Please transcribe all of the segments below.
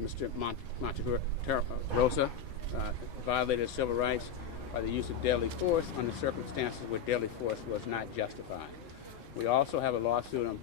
Mr. Monterrosa violated civil rights by the use of deadly force under circumstances where deadly force was not justified. We also have a lawsuit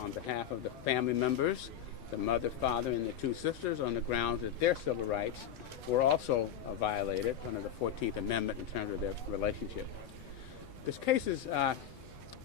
on behalf of the family members, the mother, father, and the two sisters, on the grounds that their civil rights were also violated under the 14th Amendment in terms of their relationship. This case is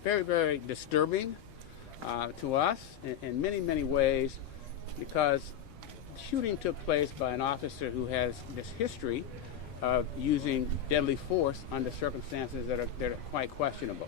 very, very disturbing to us in many, many ways, because the shooting took place by an officer who has this history of using deadly force under circumstances that are quite questionable.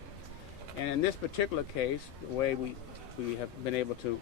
And in this particular case, the way we have been able to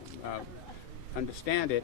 understand it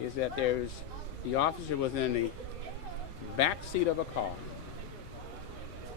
is that the officer was in the back seat of a car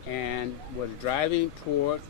and was driving toward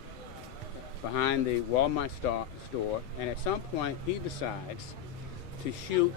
behind the Walmart store, and at some point he decides to shoot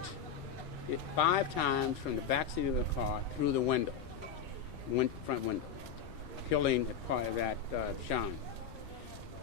it 5 times from the back seat of the car through the front window, killing Sean.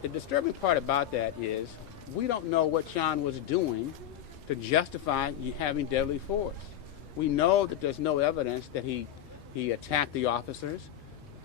The disturbing part about that is we don't know what Sean was doing to justify having deadly force. We know that there's no evidence that he attacked the officers,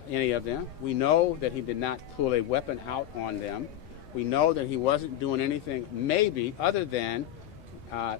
any of them. We know that he did not pull a weapon out on them. We know that he wasn't doing anything maybe other than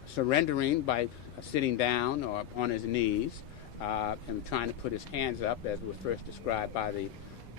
surrendering by sitting down or on his knees and trying to put his hands up, as was first described by the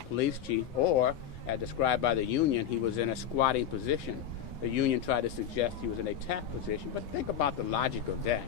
police chief, or as described by the union, he was in a squatting position. The union tried to suggest he was in a attack position, but think about the logic of that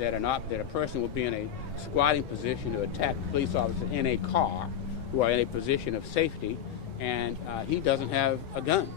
a person would be in a squatting position to attack police officers in a car who are in a position of safety, and he doesn't have a gun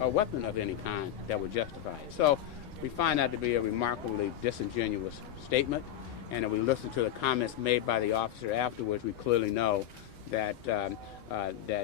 or weapon of any kind that would justify it. So we find that to be a remarkably disingenuous statement, and if we listen to the comments made by the officer afterwards, we clearly know that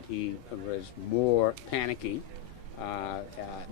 he was more panicky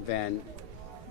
than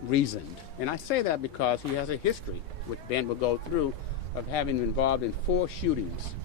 reasoned. And I say that because he has a history, which Ben will go through, of having been involved in 4 shootings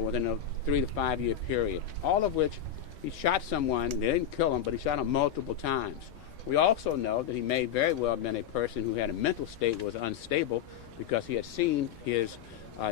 within a 3 to 5 year period, all of which he shot someone, and they didn't kill him, but he shot him multiple times. We also know that he may very well have been a person who had a mental state that was unstable, because he had seen his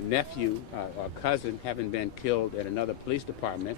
nephew or cousin having been killed at another police department,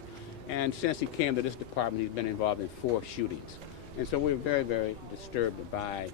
and since he came to this department, he's been involved in 4 shootings. And so we're very, very disturbed by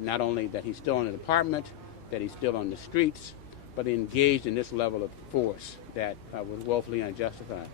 not only that he's still in the department, that he's still on the streets, but engaged in this level of force that was woefully unjustified.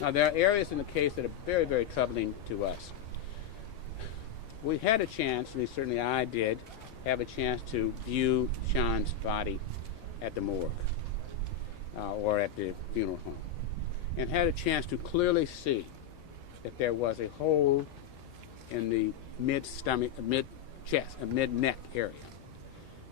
Now, there are areas in the case that are very, very troubling to us. We had a chance, and certainly I did, have a chance to view Sean's body at the morgue or at the funeral home, and had a chance to clearly see that there was a hole in the mid-stomach, mid-chest, a mid-neck area,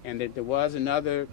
and that there was another,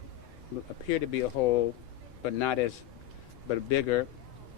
appeared to be a hole, but a bigger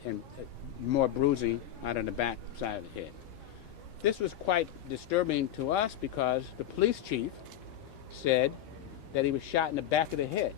and more bruising out on the back side of the head. This was quite disturbing to us because the police chief said that he was shot in the back of the head.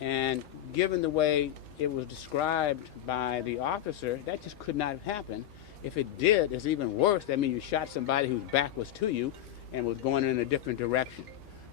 And given the way it was described by the officer, that just could not have happened. If it did, it's even worse. That means you shot somebody whose back was to you and was going in a different direction.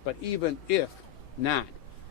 But even if not,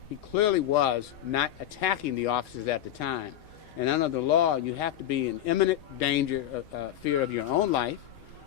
he clearly was not attacking the officers at the time. And under the law, you have to be in imminent danger, fear of your own life,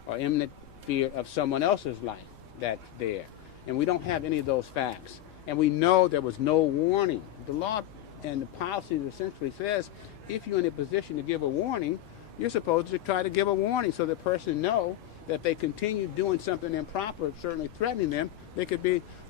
or imminent fear of someone else's life that's there. And we don't have any of those facts. And we know there was no warning. The law and the policy essentially says if you're in a position to give a warning, you're supposed to try to give a warning so the person know that if they continue doing something improper, certainly threatening them,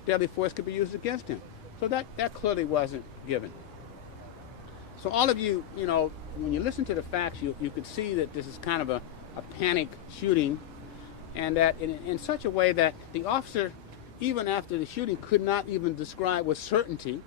deadly force could be used against him. So that clearly wasn't given. So all of you, when you listen to the facts, you could see that this is kind of a panic shooting, and that in such a way that the officer, even after the shooting, could not even describe with certainty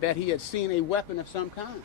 that he had seen a weapon of some kind.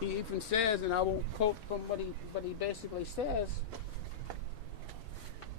He even says, and I will quote from what he basically says,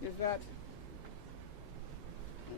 is that,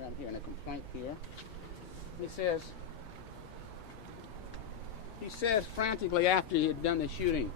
I'm hearing a complaint here. He says frantically after he had done the shooting,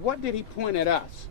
"What did he point at us?"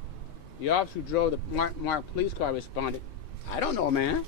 The officer who drove the marked police car responded, "I don't know, man."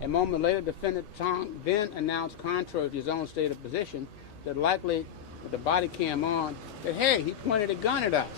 A moment later, defendant Tong then announced, contrary to his own stated position, that likely, with the body cam on, that, hey, he pointed a gun at us.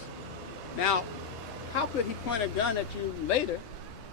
Now, how could he point a gun at you later?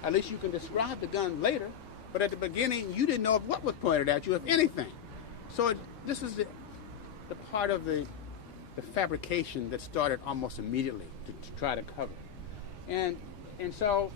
At least you can describe the gun later. But at the beginning, you didn't know what was pointed at you, if anything. So this is the part of the fabrication that started almost immediately to try to cover. And so,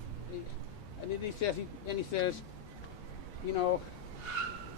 and then he says, you know,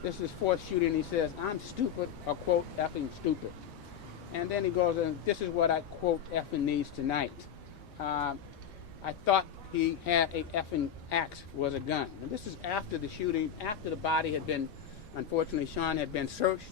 this is his fourth shooting. He says, I'm stupid, or quote, effing stupid. And then he goes, and this is what I quote effing needs tonight. I thought he had a effing axe was a gun. And this is after the shooting, after the body had been, unfortunately, Sean had been searched.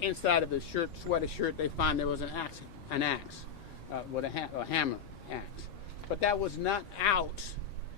Inside of the sweater shirt, they found there was an axe with a hammer axe. But that was not out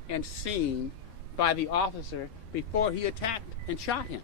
and seen by the officer before he attacked and shot him.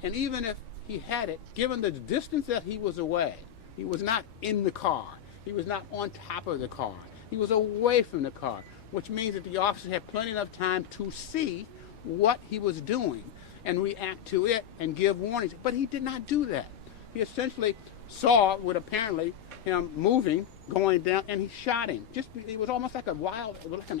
And even if he had it, given the distance that he was away, he was not in the car. He was not on top of the car. He was away from the car, which means that the officer had plenty of time to see what he was doing and react to it and give warnings. But he did not do that. He essentially saw with apparently him moving, going down, and he shot him. He was almost like like an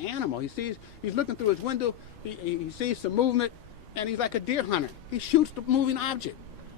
animal. He's looking through his window, he sees some movement, and he's like a deer hunter. He shoots the moving object.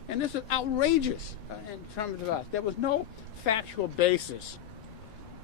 And this is outrageous in terms of us. There was no factual basis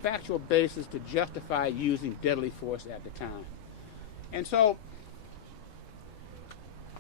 to justify using deadly force at the time. And so,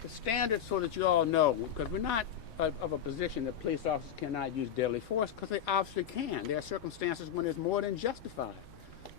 the standard, so that you all know, because we're not of a position that police officers cannot use deadly force, because they obviously can. There are circumstances when it's more than justified.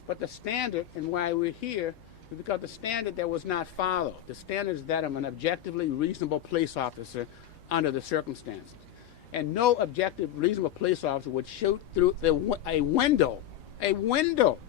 But the standard, and why we're here, is because the standard that was not followed. The standard is that of an objectively reasonable police officer under the circumstances. And no objective, reasonable police officer would shoot through a window, a windshield,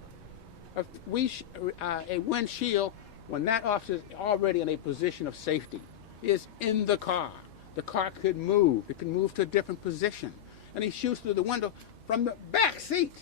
when that officer is already in a position of safety. He is in the car. The car could move. It could move to a different position. And he shoots through the window from the back seat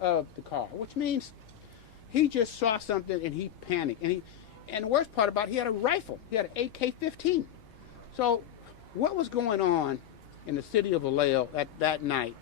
of the car, which means he just saw something and he panicked. And the worst part about it, he had a rifle. He had an AK-15. So what was going on in the city of Vallejo at that night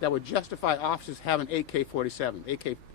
that would justify officers having AK-47,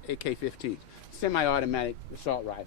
AK-15, semi-automatic assault rifles?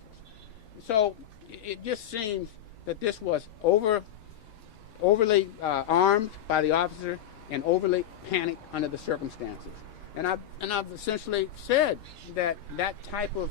So it just seems that this was overly armed by the officer and overly panicked under the circumstances. And I've essentially said that type of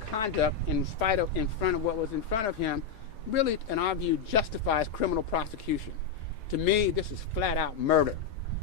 conduct, in front of what was in front of him, really, in our view, justifies criminal prosecution. To me, this is flat-out murder.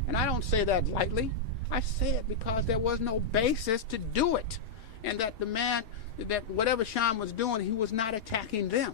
And I don't say that lightly. I say it because there was no basis to do it. And that that whatever Sean was doing, he was not attacking them.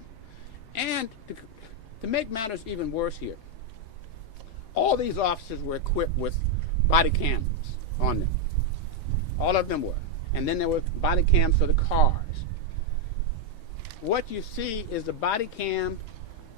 And to make matters even worse here, all these officers were equipped with body cams on them. All of them were. And then there were body cams for the cars. What you see is the body cam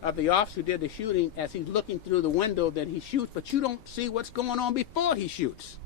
of the officer who did the shooting as he's looking through the window that he shoots, but you don't see what's going on before he shoots.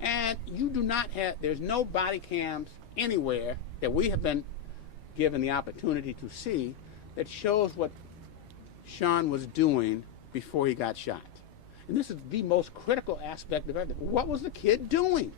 And you do not have, there's no body cams anywhere that we have been given the opportunity to see that shows what Sean was doing before he got shot. And this is the most critical aspect of everything. What was the kid doing?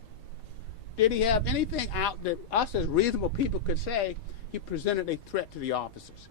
Did he have anything out that us as reasonable people could say he presented a threat to the officers?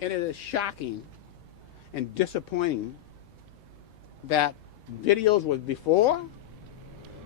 And it is shocking and disappointing that videos was before,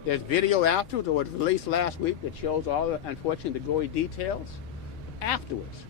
there's video afterwards, that was released last week, that shows all the, unfortunately, the gory details afterwards.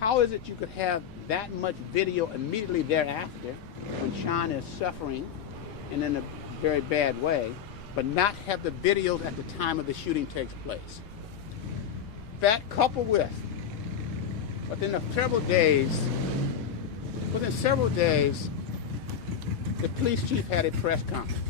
How is it you could have that much video immediately thereafter when Sean is suffering and in a very bad way, but not have the videos at the time of the shooting takes place? That coupled with, within several days, the police chief had a press conference.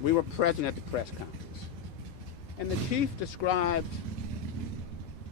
We were present at the press conference. And the chief described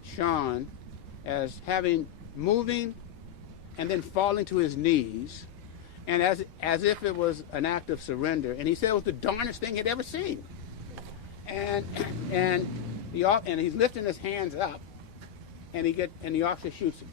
Sean as moving and then falling to his knees, and as if it was an act of surrender. And he said it was the darnest thing he'd ever seen. And he's lifting his hands up, and the officer shoots him.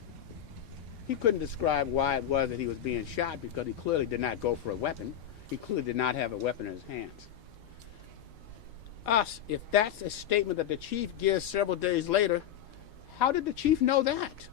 He couldn't describe why it was that he was being shot, because he clearly did not go for a weapon. he clearly did not have a weapon in his hands. If that's a statement that the chief gives several days later, how did the chief know that?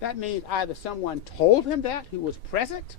That means either someone told him that who was present,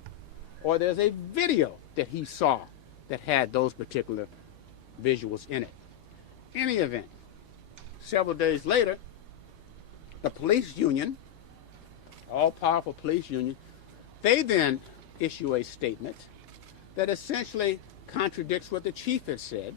or there's a video that he saw that had those particular visuals in it. In any event, several days later, the police union, all-powerful police union, they then issue a statement that essentially contradicts what the chief had said,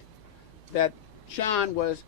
that Sean was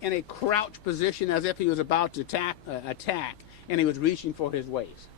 in a crouch position as if he was about to attack, and he was reaching for his waist.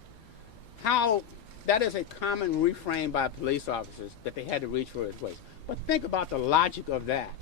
That is a common refrain by police officers, that they had to reach for his waist. But think about the logic of that.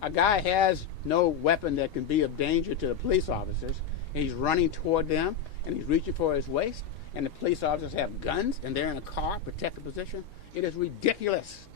A guy has no weapon that can be of danger to the police officers, and he's running toward them, and he's reaching for his waist, and the police officers have guns, and they're in a car, protected position. It is ridiculous.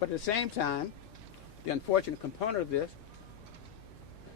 But at the same time, the unfortunate component of this,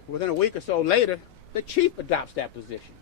within a week or so later, the chief adopts that position.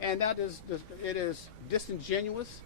And it is disingenuous,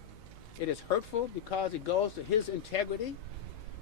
it is hurtful because it goes to his integrity,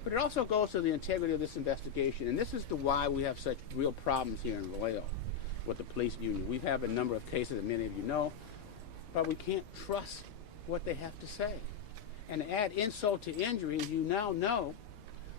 but it also goes to the integrity of this investigation. And this is why we have such real problems here in Vallejo with the police union. We have a number of cases that many of you know, but we can't trust what they have to say. And to add insult to injury, you now know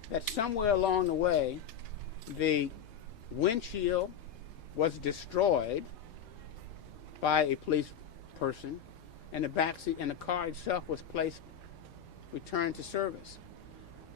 that somewhere along the way, the windshield was destroyed by a police person, and the backseat and the car itself was returned to service.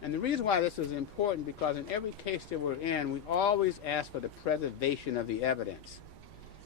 And the reason why this is important, because in every case that we're in, we always ask for the preservation of the evidence.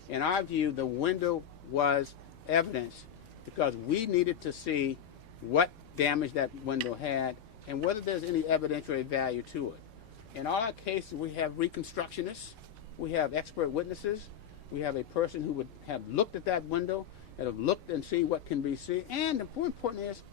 In our view, the window was evidence because we needed to see what damage that window had and whether there's any evidentiary value to it. In all our cases, we have reconstructionists, we have expert witnesses, we have a person who would have looked at that window and have looked and see what can be seen. And the more important is,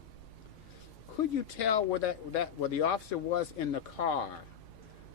could you tell where the officer was in the car?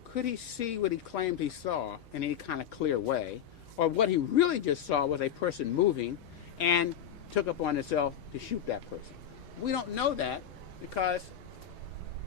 Could he see what he claimed he saw in any kind of clear way? Or what he really just saw was a person moving and took upon himself to shoot that person? We don't know that because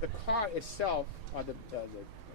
the car itself, or I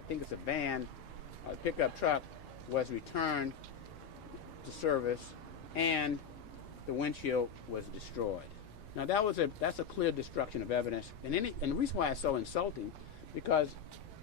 think it's a van, or a pickup truck, was returned to service and the windshield was destroyed. Now that's a clear destruction of evidence, and the reason why it's so insulting, because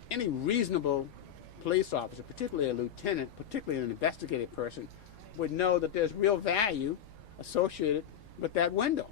any reasonable police officer, particularly a lieutenant, particularly an investigative person, would know that there's real value associated with that window,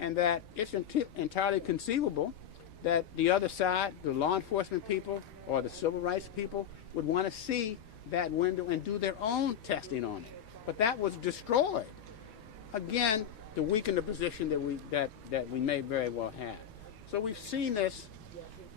and that it's entirely conceivable that the other side, the law enforcement people or the civil rights people, would want to see that window and do their own testing on it. But that was destroyed. Again, to weaken the position that we may very well have. So we've seen this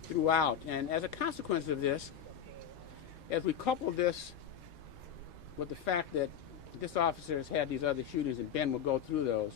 throughout, and as a consequence of this, as we couple this with the fact that this officer has had these other shootings, and Ben will go through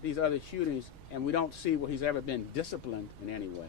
these other shootings, and we don't see where he's ever been disciplined in any way.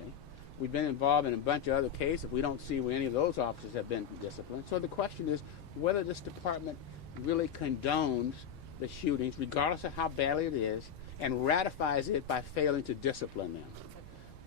We've been involved in a bunch of other cases. We don't see where any of those officers have been disciplined. So the question is whether this department really condones the shootings, regardless of how badly it is, and ratifies it by failing to discipline them.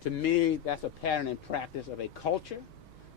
To me, that's a pattern and practice of a culture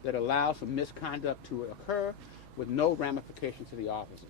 that allows for misconduct to occur with no ramifications to the officers.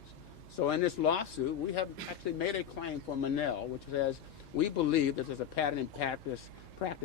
So in this lawsuit, we have actually made a claim for Manel, which says we believe that there's a pattern and practice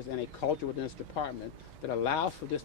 and a culture within this department that allows for this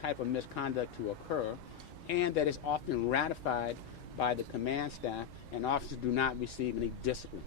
type of misconduct to occur, and that is often ratified by the command staff, and officers do not receive any discipline.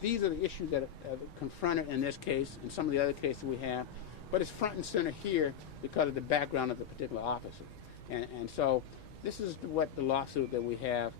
These are the issues that are confronted in this case and some of the other cases we have, but it's front and center here because of the background of the particular officer. And so this is what the lawsuit that we have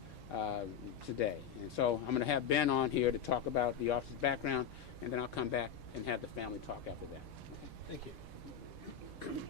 today. And so I'm going to have Ben on here to talk about the officer's background, and then I'll come back and have the family talk after that. Thank you.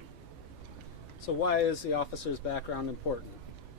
So why is the officer's background important?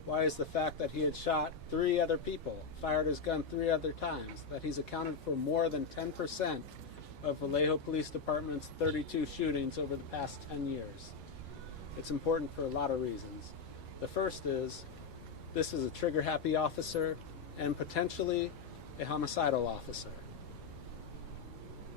Why is the fact that he had shot 3 other people, fired his gun 3 other times, that he's accounted for more than 10% of Vallejo Police Department's 32 shootings over the past 10 years? It's important for a lot of reasons. The first is, this is a trigger-happy officer and potentially a homicidal officer.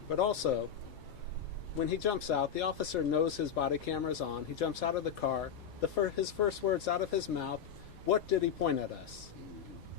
But also, when he jumps out, the officer knows his body camera is on. He jumps out of the car. His first words out of his mouth, what did he point at us?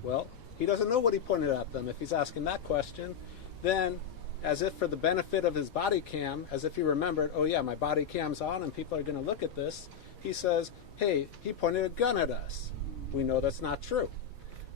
Well, he doesn't know what he pointed at them. If he's asking that question, then as if for the benefit of his body cam, as if he remembered, oh yeah, my body cam's on and people are going to look at this, he says, hey, he pointed a gun at us. We know that's not true.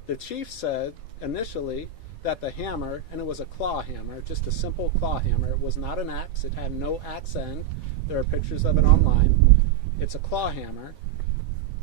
The chief said initially that the hammer, and it was a claw hammer, just a simple claw hammer, it was not an axe, it had no axe end. There are pictures of it online. It's a claw hammer.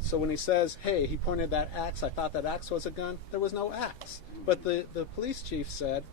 So when he says, hey, he pointed that axe, I thought that axe was a gun, there was no axe. But the police chief said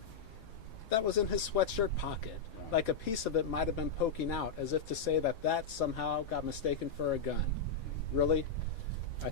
that was in his sweatshirt pocket. Like a piece of it might have been poking out, as if to say that that somehow got mistaken for a gun. Really? I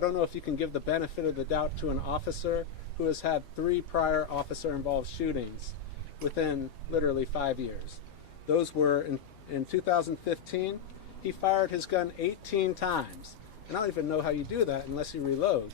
don't know if you can give the benefit of the doubt to an officer who has had 3 prior officer-involved shootings within literally 5 years. Those were in 2015, he fired his gun 18 times. And I don't even know how you do that unless you reload.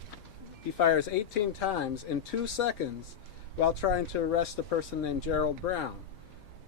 He fires 18 times in 2 seconds while trying to arrest a person named Gerald Brown,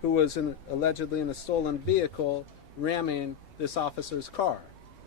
who was allegedly in a stolen vehicle ramming this officer's car,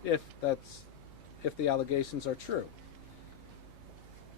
if the allegations are true.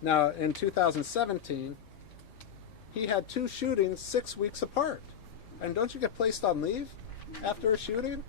Now, in 2017, he had 2 shootings 6 weeks apart. And don't you get placed on leave after a shooting?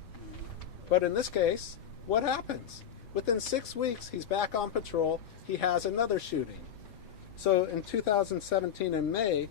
But in this case, what happens? Within 6 weeks, he's back on patrol. He has another shooting. So in 2017 in May,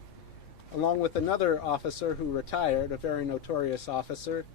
along with another officer who retired, a very notorious officer,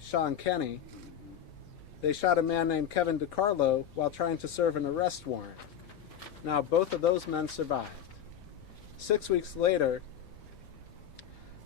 Sean Kenny, they shot a man named Kevin DiCarlo while trying to serve an arrest warrant. Now, both of those men survived. 6 weeks later,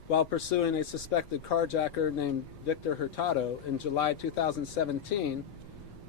while pursuing a suspected carjacker named Victor Hurtado in July 2017,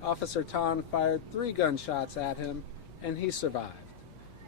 Officer Tan fired 3 gunshots at him, and he survived.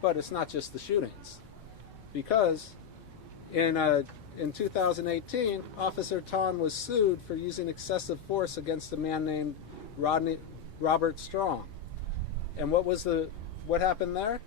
But it's not just the shootings, because in 2018, Officer Tan was sued for using excessive force against a man named Robert Strong. And what happened there?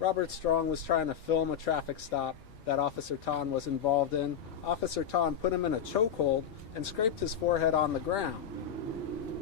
Robert Strong was trying to film a traffic stop that Officer Tan was involved in. Officer Tan put him in a chokehold and scraped his forehead on the ground.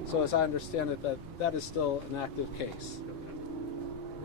So as I understand it, that is still an active case.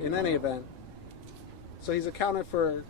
In any event, so he's accounted for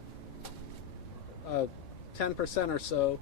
10% or so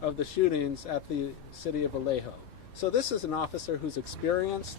of the shootings at the city of Vallejo. So this is an officer who's experienced,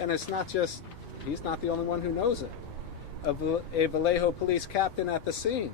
and it's not just, he's not the only one who knows it. A Vallejo police captain at the scene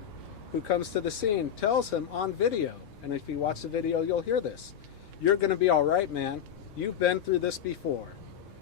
who comes to the scene tells him on video, and if you watch the video, you'll hear this, you're going to be all right, man. You've been through this before.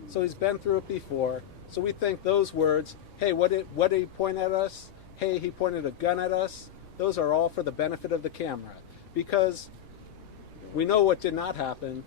So he's been through it before. So we think those words, hey, what did he point at us? Hey, he pointed a gun at us. Those are all for the benefit of the camera. Because we know what did not happen.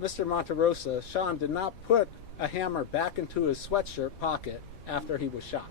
Mr. Monterrosa, Sean, did not put a hammer back into his sweatshirt pocket after he was shot.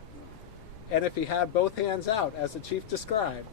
And if he had both hands out, as the chief described,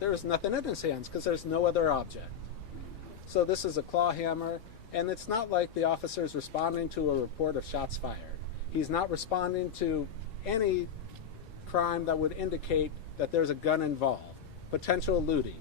there was nothing in his hands because there's no other object. So this is a claw hammer, and it's not like the officer is responding to a report of shots fired. He's not responding to any crime that would indicate that there's a gun involved, potential looting.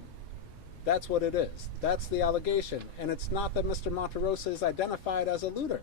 That's what it is. That's the allegation. And it's not that Mr. Monterrosa is identified as a looter.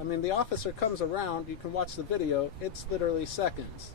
I mean, the officer comes around, you can watch the video, it's literally seconds.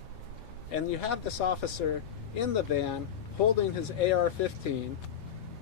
And you have this officer in the van holding his AR-15,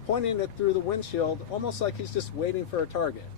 pointing it through the windshield, almost like he's just waiting for a target.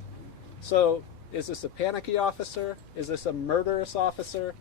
So, is this a panicky officer? Is this a murderous officer?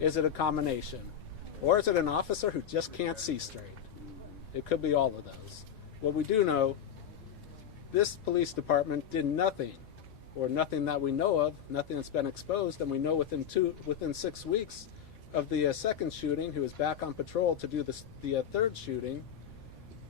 Is it a combination? Or is it an officer who just can't see straight? It could be all of those. What we do know, this police department did nothing, or nothing that we know of, nothing that's been exposed, and we know within 6 weeks of the second shooting, who was back on patrol to do the third shooting,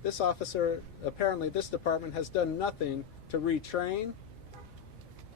this officer, apparently this department has done nothing to retrain,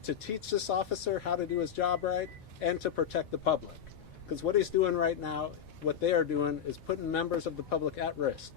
to teach this officer how to do his job right, and to protect the public. Because what he's doing right now, what they are doing, is putting members of the public at risk,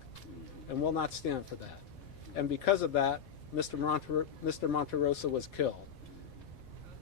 and will not stand for that. And because of that, Mr. Monterrosa was killed.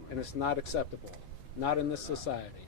And it's not acceptable, not in this society.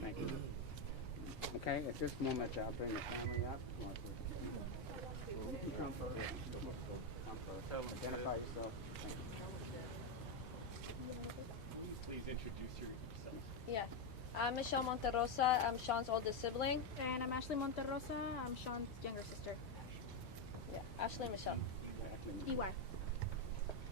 Thank you. Okay, at this moment, I'll bring the family up. Come first. Identify yourself. Please introduce yourself. Yeah. I'm Sean Monterrosa. I'm Sean's oldest sibling. And I'm Ashley Monterrosa. I'm Sean's younger sister. Yeah, Ashley and Michelle. EY.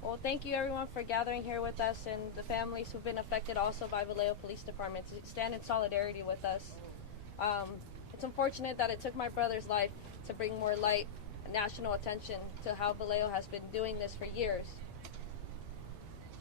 Well, thank you everyone for gathering here with us and the families who've been affected also by Vallejo Police Department to stand in solidarity with us. It's unfortunate that it took my brother's life to bring more light and national attention to how Vallejo has been doing this for years.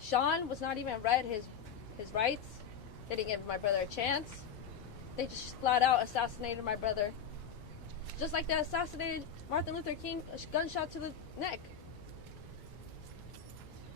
Sean was not even read his rights. They didn't give my brother a chance. They just flat out assassinated my brother. Just like they assassinated Martin Luther King, a gunshot to the neck.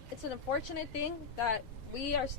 It's an unfortunate thing that we have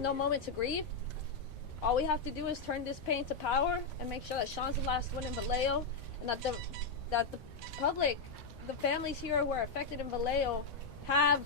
no moment to grieve. All we have to do is turn this pain to power and make sure that Sean's the last one in Vallejo, and that the public, the families here who are affected in Vallejo, have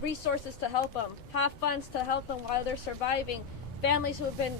resources to help them, have funds to help them while they're surviving. Families who have been,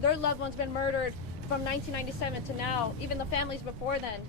their loved ones been murdered from 1997 to now, even the families before then.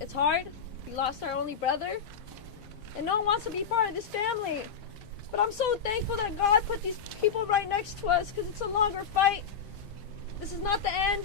It's hard. We lost our only brother, and no one wants to be part of this family. But I'm so thankful that God put these people right next to us, because it's a longer fight. This is not the end.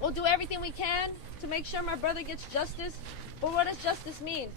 We'll do everything we can to make sure my brother gets justice. But what does justice mean?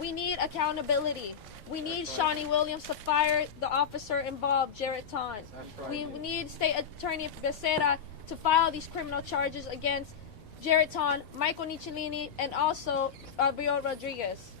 We need accountability. We need Shawnee Williams to fire the officer involved, Jarrett Ton. We need State Attorney Becerra to file these criminal charges against Jarrett Ton, Michael Nicholini, and also Bill Rodriguez.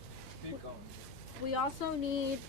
We also need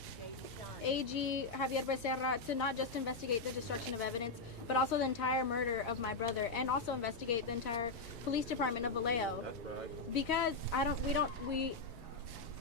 AG Javier Becerra to not just investigate the destruction of evidence, but also the entire murder of my brother, and also investigate the entire police department of Vallejo. That's right. Because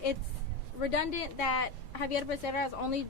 it's redundant that Javier Becerra is only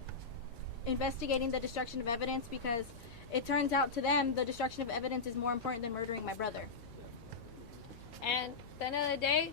investigating the destruction of evidence, because it turns out to them the destruction of evidence is more important than murdering my brother. And at the end of the day,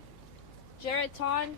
Jarrett Ton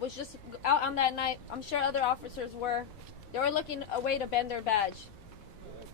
was just out on that night. I'm sure other officers were. They were looking a way to bend their badge.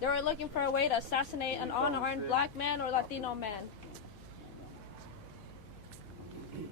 They were looking for a way to assassinate an unarmed black man or Latino man.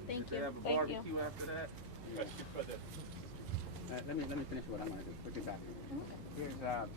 Thank you. Thank you. After that? Question for the Let me finish what I'm going to do. Put you back. Here's Mother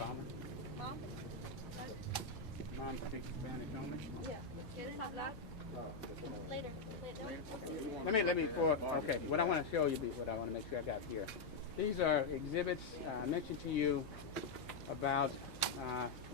Palmer. Mom? Mom speaks Spanish only. Yeah. ¿Quieres hablar? Later. Let me okay, what I want to show you, what I want to make sure I got here. These are exhibits I mentioned to you about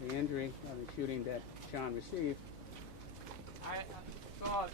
the injury of the shooting that Sean received. I saw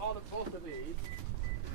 all of both of these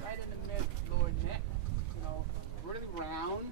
right in the mid-lower neck, really round,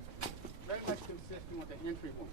very much consistent with the entry wound.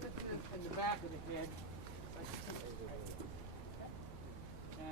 This is in the back of the head.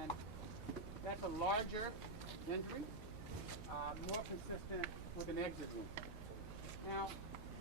And that's a larger injury, more consistent with an exit wound. Now,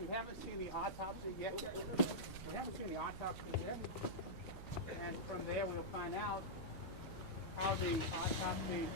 we haven't seen the autopsy yet. And from there we'll find out how the autopsy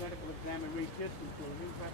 medical examiner reached his conclusion, but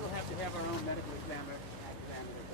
we'll have to have our own medical examiner examine it.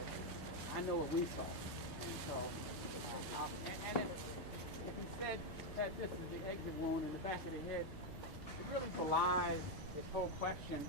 I know what we saw. And so, if he said that this is the exit wound in the back of the head, it really belies this whole question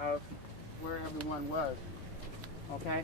of where everyone was. Okay?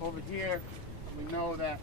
Over here, we know that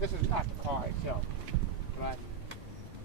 this is not the car itself, but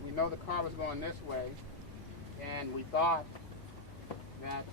we know the car was going this way, and we thought that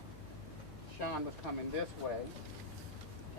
Sean was coming this way,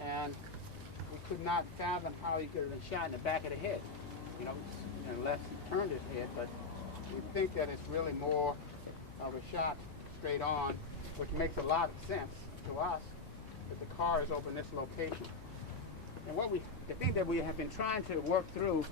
and we could not fathom how he could have been shot in the back of the head, unless he turned his head, but we think that it's really more of a shot straight on, which makes a lot of sense to us, that the car is over in this location. And the thing that we have been trying to work through,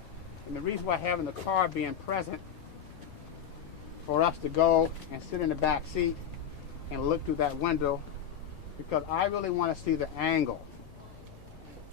and the reason why having the car being present for us to go and sit in the back seat and look through that window, because I really want to see the angle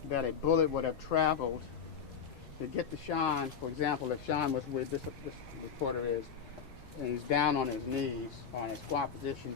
that a bullet would have traveled to get to Sean. For example, if Sean was where this reporter is, and he's down on his knees or in a squat position,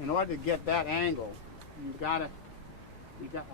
in order to get that angle, you've got to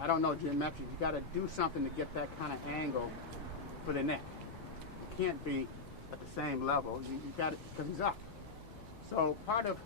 I don't know geometrics. You got to do something to get that kind of angle for the neck. It can't be at the same level. You got it because he's up. So part of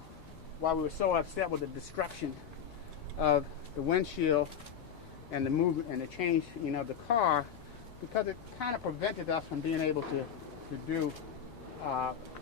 why we were so upset with the destruction of the windshield and the movement and the change, of the car, because it kind of prevented us from being able to do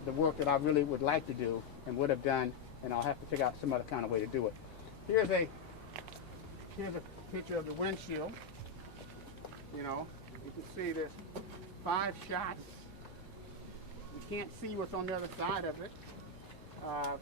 the work that I really would like to do and would have done, and I'll have to figure out some other kind of way to do it. Here's a picture of the windshield. You can see there's 5 shots. You can't see what's on the other side of it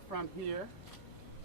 from here.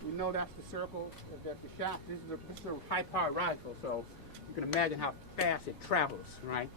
We know that's the circle that the shot. This is a high-powered rifle, so you can imagine how fast it travels, right?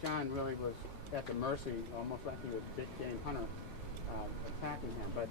Sean really was at the mercy, almost like he was a big game hunter attacking him. But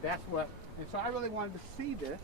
that's what, and so I really wanted to see this,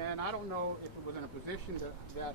and I don't know if it was in a position that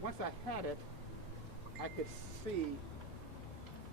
once I had it, I could see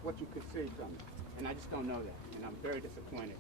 what you could see from it. And I just don't know that, and I'm very disappointed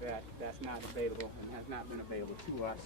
that that's not available and has not been available to us,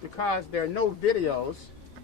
because there are no videos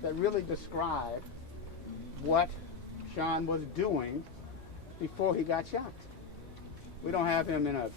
that really describe what Sean was doing before he got shot. We don't have him in a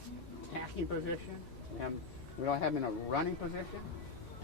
attacking position, and we don't have him in a running position.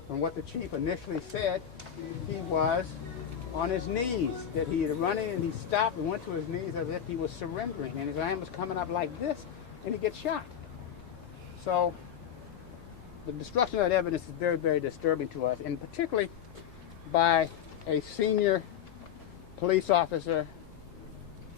From what the chief initially said, he was on his knees, that he was running and he stopped and went to his knees as if he was surrendering, and his hand was coming up like this, and he gets shot. So the destruction of that evidence is very, very disturbing to us, and particularly by a senior police officer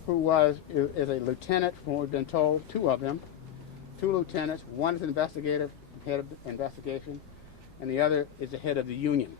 who is a lieutenant, from what we've been told, 2 of them, 2 lieutenants. One is investigative, head of the investigation, and the other is the head of the union.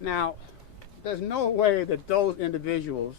Now, there's no way that those individuals,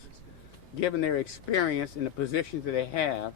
given their experience in the positions that they have,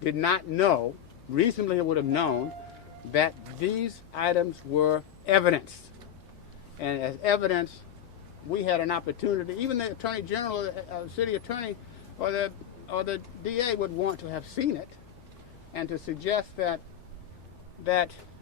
did not know, reasonably would have known, that these items were evidence. And as evidence, we had an opportunity, even the Attorney General, City Attorney, or the DA would want to have seen it, and to suggest that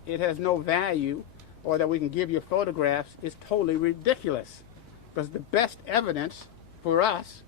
it has no value or that we can give you photographs is totally ridiculous. Because the best evidence for us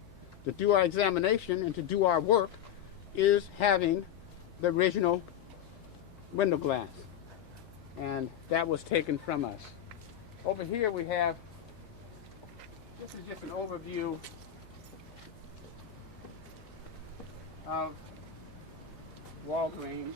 to do our examination and to do our work is having the original window glass. And that was taken from us. Over here we have, this is just an overview of Walgreens.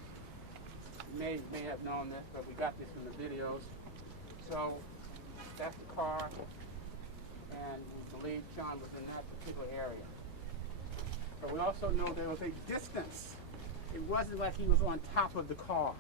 You may have known this, but we got this from the videos. So that's the car, and we believe Sean was in that particular area. But we also know there was a distance. It wasn't like he was on top of the car.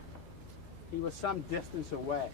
He was some distance away,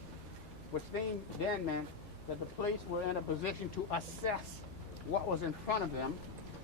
which then meant that the police were in a position to assess what was in front of them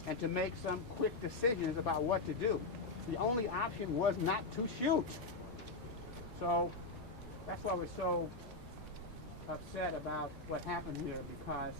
and to make some quick decisions about what to do. The only option was not to shoot. So that's why we're so upset about what happened here, because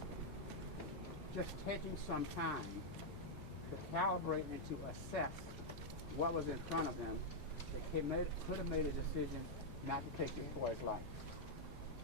just taking some time to calibrate and to assess what was in front of them, they could have made a decision not to take this boy's life.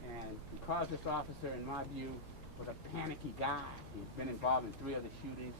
And because this officer, in my view, was a panicky guy, he's been involved in 3 other shootings,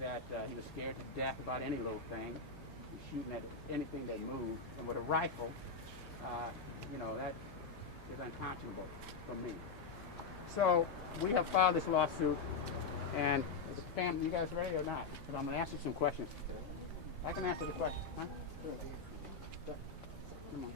that he was scared to death about any little thing. He was shooting at anything that moved, and with a rifle, that is unconscionable for me. So we have filed this lawsuit, and as a family, you guys ready or not? Because I'm going to ask you some questions. I can answer the question, huh? Come on.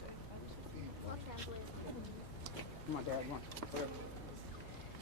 Come on, Dad. Come on.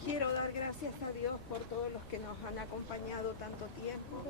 Quiero dar gracias a Dios por todos los que nos han acompañado tanto tiempo.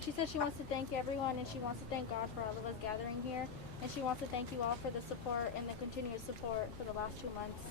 She says she wants to thank everyone, and she wants to thank God for all of us gathering here, and she wants to thank you all for the support and the continued support for the last 2 months.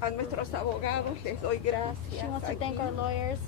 A nuestros abogados les doy gracias. She wants to thank Aquí, our lawyers.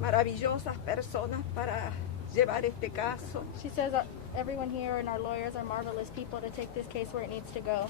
maravillosas personas para llevar este caso. She says everyone here and our lawyers are marvelous people to take this case where it needs to go.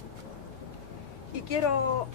Y quiero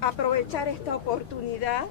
aprovechar esta oportunidad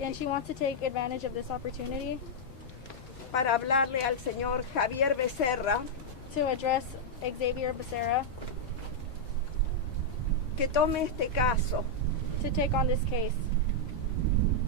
And she wants to take advantage of this opportunity para hablarle al señor Javier Becerra, to address Xavier Becerra, que que tome este caso. to take on this case.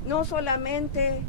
No solamente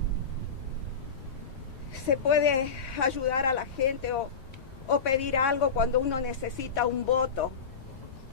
se puede ayudar a la gente o pedir algo cuando uno necesita un voto.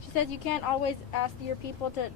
She says you can't always ask your people to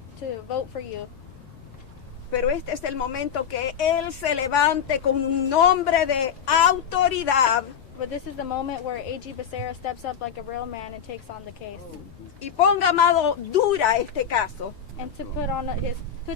vote for you. Pero este es el momento que él se levante con un nombre de autoridad But this is the moment where A.G. Becerra steps up like a real man and takes on the case. y ponga mano dura este caso. And to put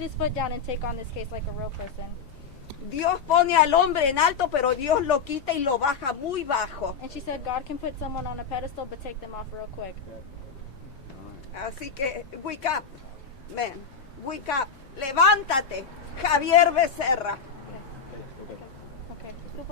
his foot down and take on this case like a real person. Dios pone al hombre en alto, pero Dios lo quita y lo baja muy bajo. And she said God can put someone on a pedestal but take them off real quick. Así que, wake up, man, wake up. Levántate, Javier Becerra. Okay. You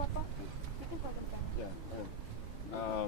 can plug them down. Yeah.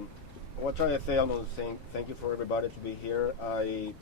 What try to say, I'm saying thank you for everybody to be here. I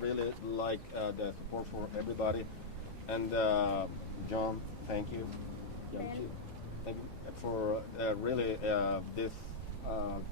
really like the support for everybody. And John, thank you. Thank you for really this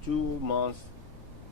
2 months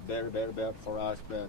very, very bad for us, but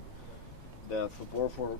the support for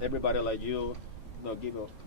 everybody like you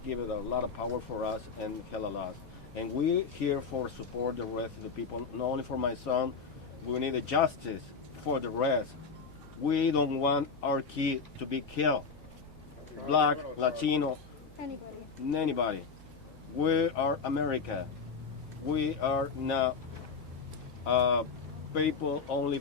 give it a lot of power for us and help a lot. And we here for support the rest of the people, not only for my son. We need a justice for the rest. We don't want our kid to be killed. Black, Latino, anybody. We are America. We are not people only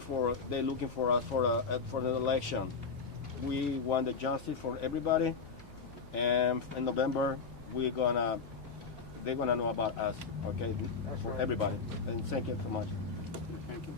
they're looking for us for the election. We want the justice for everybody. And in November, they're gonna know about us, okay, for everybody. And thank you so much. Thank you.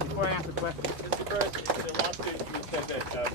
Before I ask the question, Mr. Burris, in the lawsuit you said that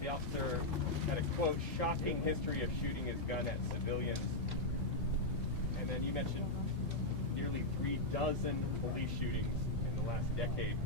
the officer had a, quote, shocking history of shooting his gun at civilians. And then you mentioned nearly 36 police shootings in the last decade.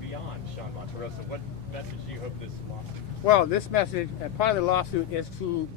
Beyond Sean Monterrosa, what message do you hope this lawsuit? well, this message, part of the lawsuit is to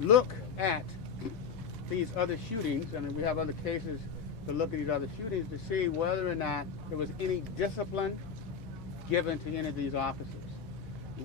look at these other shootings. I mean, we have other cases to look at these other shootings to see whether or not there was any discipline given to any of these officers,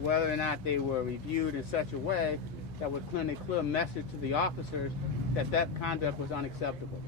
whether or not they were reviewed in such a way that would send a clear message to the officers that that conduct was unacceptable.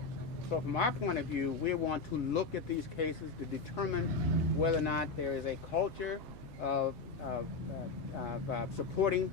So from our point of view, we want to look at these cases to determine whether or not there is a culture of supporting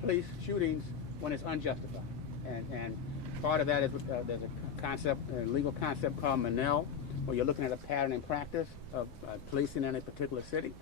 police shootings when it's unjustified. And part of that is there's a legal concept called Manel, where you're looking at a pattern and practice of policing in a particular city.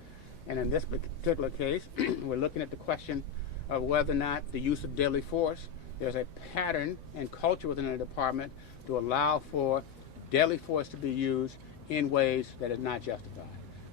And in this particular case, we're looking at the question of whether or not the use of deadly force, there's a pattern and culture within the department to allow for deadly force to be used in ways that is not justified.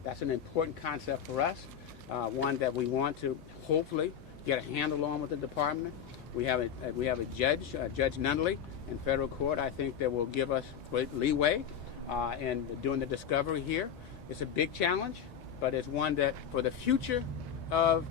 That's an important concept for us, one that we want to hopefully get a handle on with the department. We have a judge, Judge Nunley, in federal court, I think, that will give us great leeway in doing the discovery here. It's a big challenge, but it's one that for the future of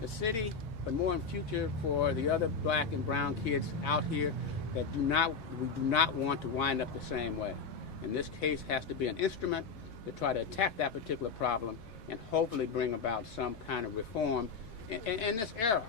the city, but more in future for the other black and brown kids out here that we do not want to wind up the same way. And this case has to be an instrument to try to attack that particular problem and hopefully bring about some kind of reform in this era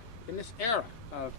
of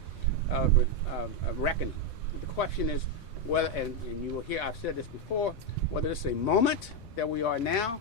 reckoning. The question is whether, and you will hear I've said this before, whether it's a moment that we are now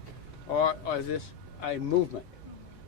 or is this a movement.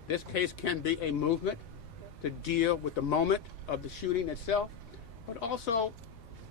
This case can be a movement to deal with the moment of the shooting itself, but also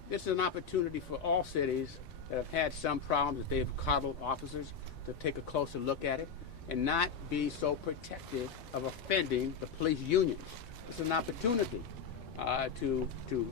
this is an opportunity for all cities that have had some problems that they've coddled officers to take a closer look at it and not be so protective of offending the police unions. It's an opportunity to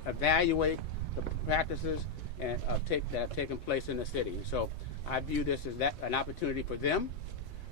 evaluate the practices that have taken place in the city. And so I view this as an opportunity for them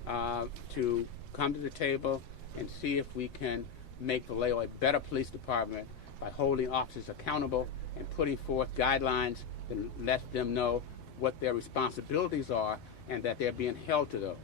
to come to the table and see if we can make Vallejo a better police department by holding officers accountable and putting forth guidelines that let them know what their responsibilities are and that they're being held to those.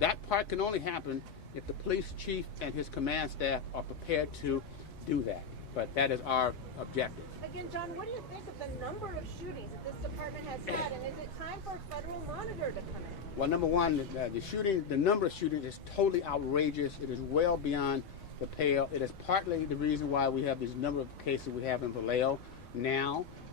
That part can only happen if the police chief and his command staff are prepared to do that. But that is our objective. Again, John, what do you think of the number of shootings that this department has had, and is it time for a federal monitor to come in? Well, number one, the number of shootings is totally outrageous. It is well beyond the pale. It is partly the reason why we have these number of cases we have in Vallejo now,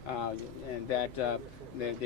and that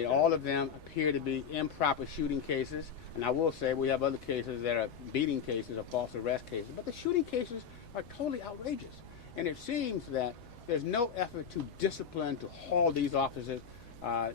all of them appear to be improper shooting cases. And I will say we have other cases that are beating cases or false arrest cases. But the shooting cases are totally outrageous. And it seems that there's no effort to discipline, to haul these officers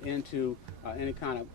into any kind of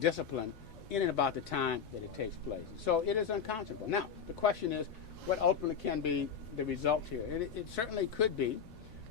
discipline in and about the time that it takes place. So it is unconscionable. Now, the question is, what ultimately can be the result here? It certainly could be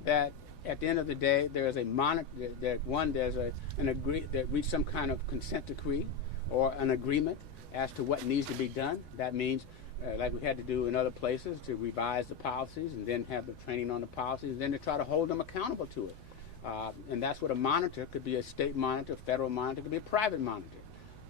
that at the end of the day, there is a reach some kind of consent decree or an agreement as to what needs to be done. That means, like we had to do in other places, to revise the policies and then have the training on the policies and then to try to hold them accountable to it. And that's what a monitor could be: a state monitor, a federal monitor, could be a private monitor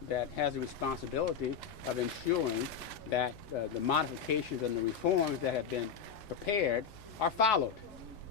that has the responsibility of ensuring that the modifications and the reforms that have been prepared are followed.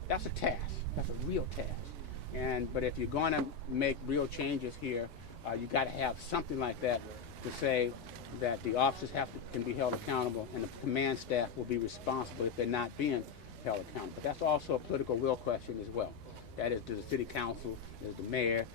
That's a task. That's a real task. But if you're going to make real changes here, you got to have something like that to say that the officers can be held accountable and the command staff will be responsible if they're not being held accountable. But that's also a political will question as well. That is, does the city council, does the mayor,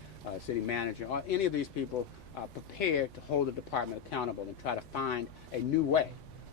city manager, or any of these people prepared to hold the department accountable and try to find a new way,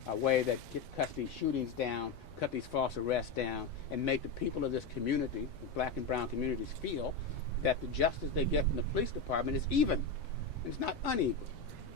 a way that cuts these shootings down, cut these false arrests down, and make the people of this community, the black and brown communities, feel that the justice they get from the police department is even. It's not unequal.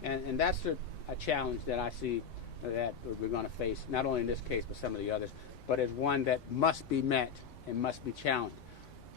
And that's a challenge that I see that we're going to face, not only in this case, but some of the others, but as one that must be met and must be challenged.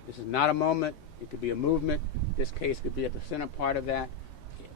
This is not a moment. It could be a movement. This case could be at the center part of that.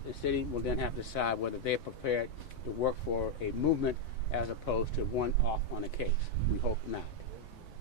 The city will then have to decide whether they're prepared to work for a movement as opposed to one off on a case. We hope not.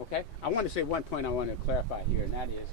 Okay? I want to say one point I want to clarify here, and that is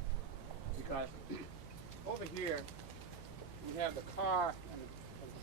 because over here we have the car and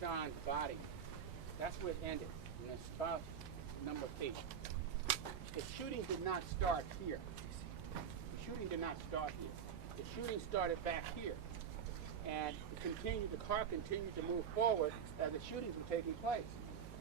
Sean's body. That's where it ended. And it's about number 8. The shooting did not start here. The shooting did not start here. The shooting started back here. And the car continued to move forward as the shootings were taking place.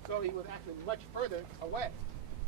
So he was actually much further away.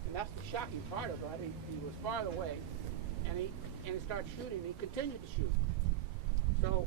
And that's the shocking part of it. He was farther away, and he started shooting, and he continued to shoot. So,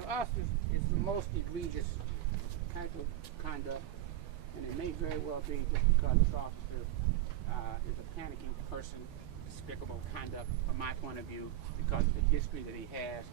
to us, it's the most egregious kind of conduct, and it may very well be just because this officer is a panicking person, despicable conduct from my point of view, because of the history that he has.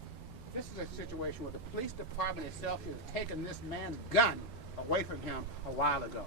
This is a situation where the police department itself should have taken this man's gun away from him a while ago.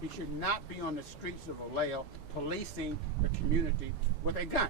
He should not be on the streets of Vallejo policing the community with a gun.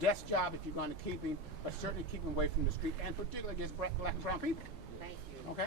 Desk job, if you're going to keep him, but certainly keep him away from the street, and particularly against black and brown people. Thank you. Okay?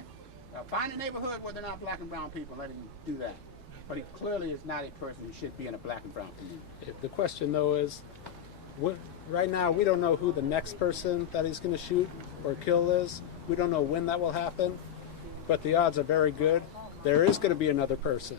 Find a neighborhood where they're not black and brown people, let him do that. But he clearly is not a person who should be in a black and brown community. The question, though, is right now we don't know who the next person that he's going to shoot or kill is. We don't know when that will happen, but the odds are very good. There is going to be another person,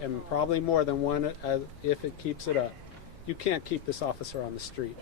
and probably more than one if it keeps it up. You can't keep this officer on the street.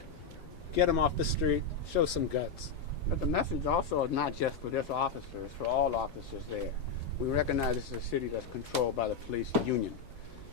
Get him off the street, show some guts. But the message also is not just for this officer, it's for all officers there. We recognize this is a city that's controlled by the police union.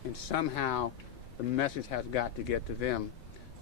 And somehow the message has got to get to them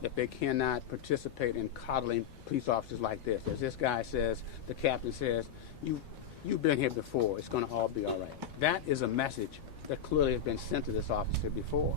that they cannot participate in coddling police officers like this. As this guy says, the captain says, you've been here before, it's going to all be all right. That is a message that clearly has been sent to this officer before.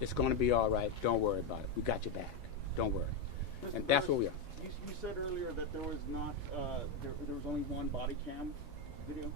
It's going to be all right, don't worry about it. We got your back, don't worry. And that's where we are. You said earlier that there was not, there was only one body cam video?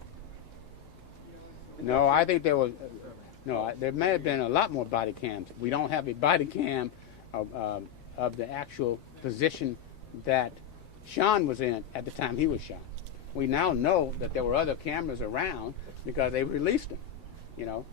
No, I think there was, there may have been a lot more body cams. We don't have a body cam of the actual position that Sean was in at the time he was shot. We now know that there were other cameras around because they released them,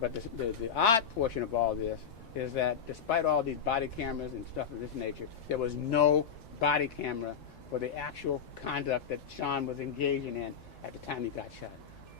But the odd portion of all this is that despite all these body cameras and stuff of this nature, there was no body camera for the actual conduct that Sean was engaging in at the time he got shot.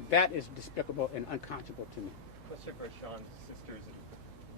That is despicable and unconscionable to me. Question for Sean's sisters.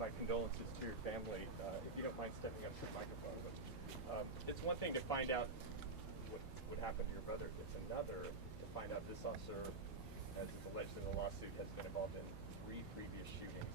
My condolences to your family. If you don't mind stepping up to the microphone. It's one thing to find out what happened to your brother. It's another to find out this officer, as is alleged in the lawsuit, has been involved in 3 previous shootings,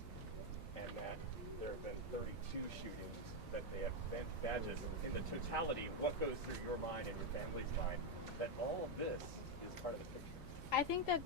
and that there have been 32 shootings that they have bent badges. In the totality, what goes through your mind and your family's mind, that all of this is part of the picture? I think that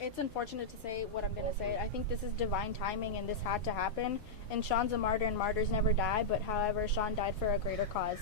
it's unfortunate to say what I'm going to say. I think this is divine timing, and this had to happen. And Sean's a martyr, and martyrs never die. But however, Sean died for a greater cause.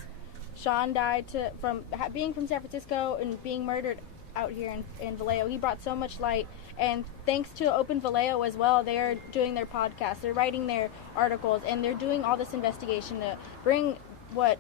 Sean died from being from San Francisco and being murdered out here in Vallejo. He brought so much light, and thanks to Open Vallejo as well, they're doing their podcasts, they're writing their articles, and they're doing all this investigation to bring what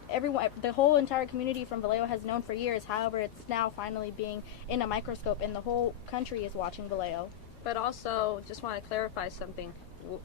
the whole entire community from Vallejo has known for years. However, it's now finally being in a microscope, and the whole country is watching Vallejo. But also, just want to clarify something.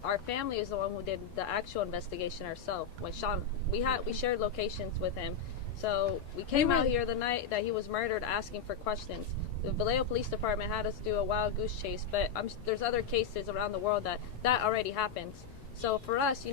Our family is the one who did the actual investigation ourselves. When Sean, we shared locations with him. So we came out here the night that he was murdered asking for questions. The Vallejo Police Department had us do a wild goose chase, but there's other cases around the world that already happens. So for us,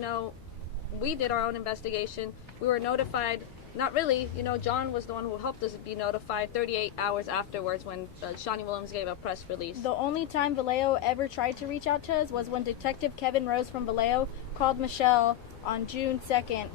we did our own investigation. We were notified, not really, John was the one who helped us be notified 38 hours afterwards when Shawnee Williams gave a press release. The only time Vallejo ever tried to reach out to us was when Detective Kevin Rose from Vallejo called Michelle on June 2nd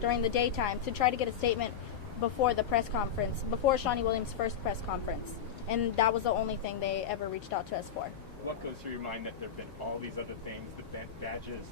during the daytime to try to get a statement before the press conference, before Shawnee Williams' first press conference. And that was the only thing they ever reached out to us for. What goes through your mind that there have been all these other things, the bent badges,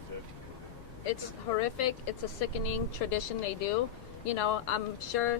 It's horrific. It's a sickening tradition they do. I'm sure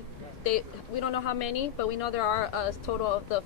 we don't know how many, but we know there are a total of the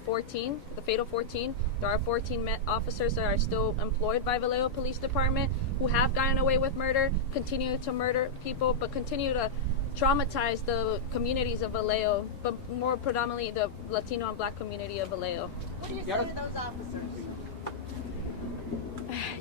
fatal 14. There are 14 officers that are still employed by Vallejo Police Department who have gotten away with murder, continue to murder people, but continue to traumatize the communities of Vallejo, but more predominantly the Latino and Black community of Vallejo. What do you say to those officers?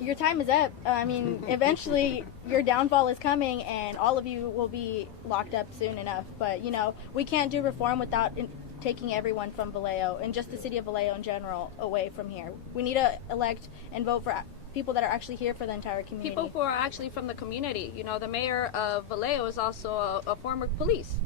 Your time is up. I mean, eventually your downfall is coming, and all of you will be locked up soon enough. But, we can't do reform without taking everyone from Vallejo, and just the city of Vallejo in general, away from here. We need to elect and vote for people that are actually here for the entire community. People who are actually from the community. The mayor of Vallejo is also a former police.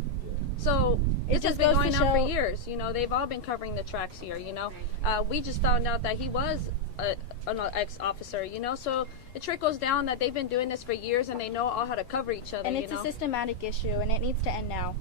So it's just been going on for years. They've all been covering the tracks here. We just found out that he was an ex-officer. So it trickles down that they've been doing this for years, and they know all how to cover each other. And it's a systematic issue, and it needs to end now.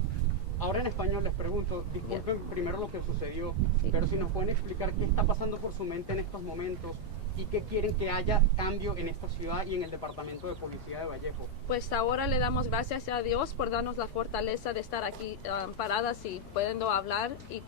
Ahora en español les pregunto, disculpen primero lo que sucedió, pero si nos pueden explicar qué está pasando por su mente en estos momentos y qué quieren que haya cambio en esta ciudad y en el departamento de policía de Vallejo. Pues ahora le damos gracias a Dios por darnos la fortaleza de estar aquí paradas y pudiendo hablar y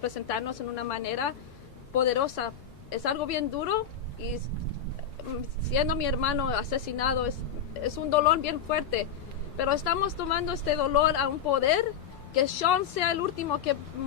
presentarnos en una manera poderosa. Es algo bien duro y siendo mi hermano asesinado es un dolor bien fuerte. Pero estamos tomando este dolor a un poder que Sean sea el último que